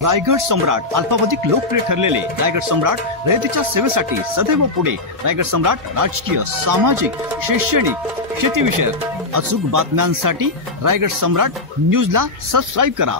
रायगड सम्राट अल्पावधीत लोकप्रिय ठरलेले रायगड सम्राट रयतेच्या सेवेसाठी सदैव पुढे। रायगड सम्राट राजकीय, सामाजिक, शैक्षणिक, शेतीविषयक अचूक बातम्यांसाठी रायगड सम्राट न्यूजला सबस्क्राइब करा।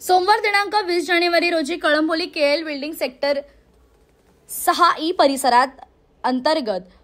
सोमवार दिनांक 20 जानेवारी रोजी Kalamboli KL building sector 6E परिसरात अंतर्गत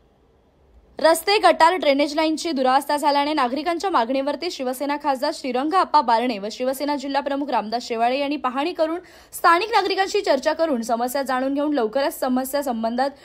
रस्ते, गटार, ड्रेनेज लाईनची दुरावस्था झाल्याने नागरिकांच्या मागणीवरती शिवसेना खासदार श्रीरंग आप्पा बारणे व शिवसेना जिल्हा प्रमुख रामदास शेवाळे यांनी पाहणी करून स्थानिक नागरिकांशी चर्चा करून समस्या जाणून घेऊन लवकरच समस्या संबंधित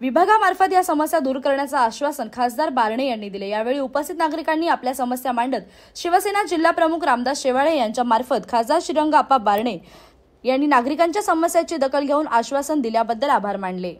विभागामार्फत या समस्या दूर करण्याचं आश्वासन खासदार बारणे यांनी दिले। यावेळी उपस्थित नागरिकांनी आपल्या समस्या मांडत शिवसेना जिल्हा प्रमुख रामदास शेवाळे यांच्या मार्फत खासदार श्रीरंग आप्पा बारणे यांनी नागरिकांच्या समस्याची दखल घेऊन आश्वासन दिल्याबद्दल आभार मानले।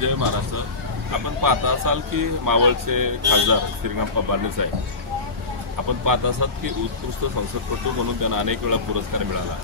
जय महाराष्ट्र। आपण पाहत असाल की मावळचे खासदार श्रीरंग बारणे साहेब, आपण पाहत असाल की उत्कृष्ट संसदपटू म्हणून त्यांना अनेक वेळा पुरस्कार मिळाला,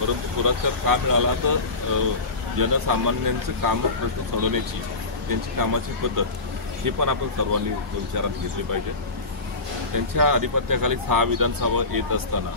परंतु पुरस्कार का मिळाला तर जनसामान्यांचे काम प्रश्न सोडवण्याची त्यांची कामाची पद्धत हे पण आपण सर्वांनी विचारात घेतले पाहिजे। त्यांच्या अधिपत्याखाली 6 विधानसभा येत असताना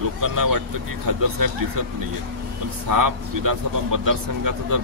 लोकांना वाटतं की खासदार साहेब दिसत नाहीये, पण 6 विधानसभा मतदारसंघाचा जर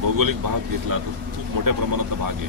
भौगोलिक भाग घेतला तर खूप मोठ्या प्रमाणाचा भाग आहे।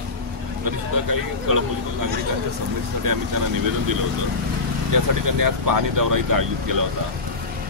तरी सुद्धा काही कळंबोलीतील नागरिकांच्या समस्येसाठी आम्ही त्यांना निवेदन दिलं होतं, त्यासाठी त्यांनी आज पाहणी दौरा इथं आयोजित केला होता।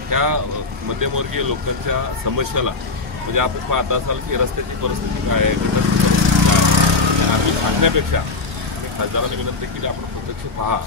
त्या मध्यमवर्गीय लोकांच्या समस्याला म्हणजे आपण पाहत असाल की रस्त्याची परिस्थिती काय आहे, गटाराची परिस्थिती काय आहे, आम्ही सांगण्यापेक्षा आम्ही खासदारांना विनंती केली आपण प्रत्यक्ष पहा,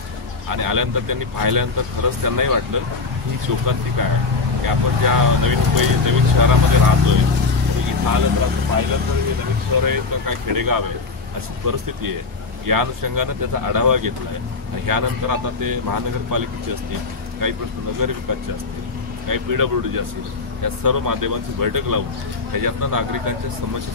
आणि आल्यानंतर त्यांनी पाहिल्यानंतर खरंच त्यांनाही वाटलं ही शोकांतिका आहे की आपण ज्या नवीन शहरामध्ये राहतोय, इथं आलं तर आपण पाहिलं तर हे नवीन शहर आहे तर काय खेडेगाव आहे अशी परिस्थिती आहे। या अनुषंगानं त्याचा आढावा घेतला आहे। ह्यानंतर आता ते महानगरपालिकेचे असतील, काही प्रश्न नगरविकासचे असतील, काही PWDचे असतील, या सर्व माध्यमांची बैठक लावून ह्याच्यातनं नागरिकांच्या समस्या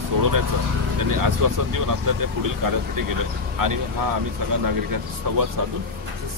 सोडवण्याचं त्यांनी आश्वासन देऊन आपल्या त्या पुढील कार्यासाठी गेलं, आणि हा आम्ही सगळ्या नागरिकांशी संवाद साधून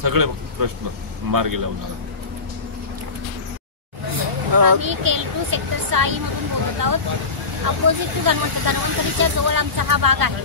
सगळे प्रश्न मार्गी लावणार आहोत। आम्ही केएल सेक्टर 6E मधून बोलत आहोत। अपोजिट टू धन्वंतरीच्या जवळ आमचा हा भाग आहे।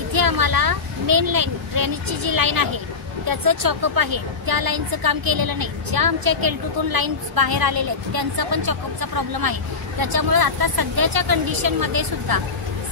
इथे आम्हाला मेन लाईन ड्रेनेजची जी लाईन आहे त्याचं चॉकअप आहे, त्या लाईनचं काम केलेलं नाही। ज्या आमच्या केएल2तून लाईन बाहेर आलेल्या आहेत त्यांचा पण चॉकअपचा प्रॉब्लेम आहे। त्याच्यामुळे आता सध्याच्या कंडिशनमध्ये सुद्धा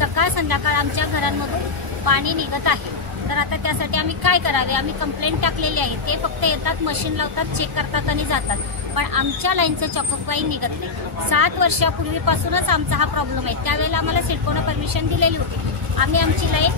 सकाळ संध्याकाळ आमच्या घरांमधून पाणी निघत आहे। तर आता त्यासाठी आम्ही काय करावे, आम्ही कंप्लेंट टाकलेली आहे। ते फक्त येतात, मशीन लावतात, चेक करतात आणि जातात, पण आमच्या लाईनचं चॉकअप काही निघत नाही। 7 वर्षापूर्वीपासूनच आमचा हा प्रॉब्लेम आहे। त्यावेळेला आम्हाला सिडकोनं परमिशन दिलेली होती, आम्ही आमची लाईन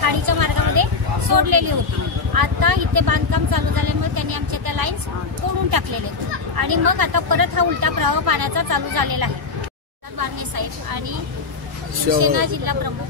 खाडीच्या मार्गामध्ये सोडलेली होती। आता इथे बांधकाम चालू झाल्यामुळे त्यांनी आमच्या त्या लाईन्स तोडून टाकलेले आहेत, आणि मग आता परत हा उलटा प्रवाह पाण्याचा चालू झालेला आहे। बारणे साहेब आणि शिवसेना जिल्हा प्रमुख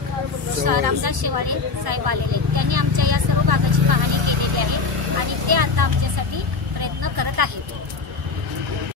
रामदास शेवाळे साहेब आलेले, त्यांनी आमच्या या सर्व भागाची पाहणी केलेली आहे आणि ते आता आमच्यासाठी प्रयत्न करत आहेत।